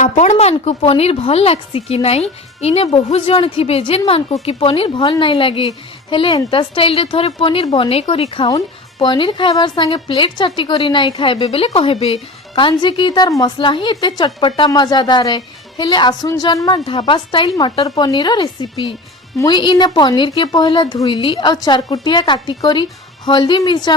आपण मानकु पनीर भल लागसी कि नाई इने बहुत जन थिबे जेन मानकु कि पनीर भल नाई लागे हेले एंता स्टाइल रे थोरे पनीर बने करी खाउन पनीर खाइबार संगे प्लेट चाटी करी नाई खाइबे बेले कहबे कांजे कि तार मसला ही एते चटपटा मजादार है। हेले आसुन जन्मा ढाबा स्टाइल मटर पनीर रेसिपी मुई इने पनीर के पहला धुईली और चारकुटिया काटी करी हल्दी मिर्चा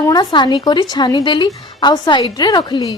गुणा सानी करी छानी देली और साइड रे रखली।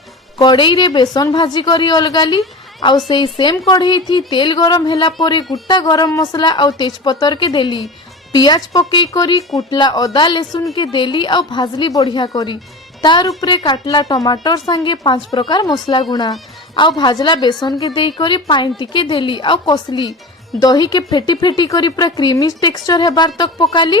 कड़ई रे बेसन भाजी करी अलगाली आउ से सेम कढ़ई थी तेल गरम ହେଲା ପରେ गुट्टा गरम मसला और तेजपतर के देली पियाज पकई करी कुटला अदा लेसुन के देली और भाजली बढ़िया करी तार उपरे काटला टमाटर संगे 5 प्रकार मसला गुणा और भाजला बेसन के देई करी पानी टिके देली और कसली दही के फेटी फेटी करी पूरा क्रीमी टेक्सचर हेबार तक पकाली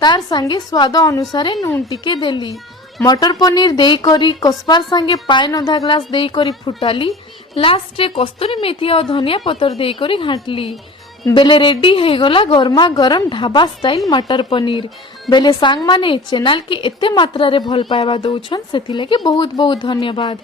तार संगे स्वाद अनुसार नून टिके देली मटर पनीर देई करी कसबार संगे पानी अधा ग्लास देई करी फुटाली लास्ट रे कस्तूरी मेथी और धनिया पतर देई करी घाटली बेले रेडी है गला गरमा गरम ढाबा स्टाइल मटर पनीर बेले सांग माने चैनल की एते मात्रा रे भल पाइबा दउछन सेति लगे बहुत बहुत धन्यवाद।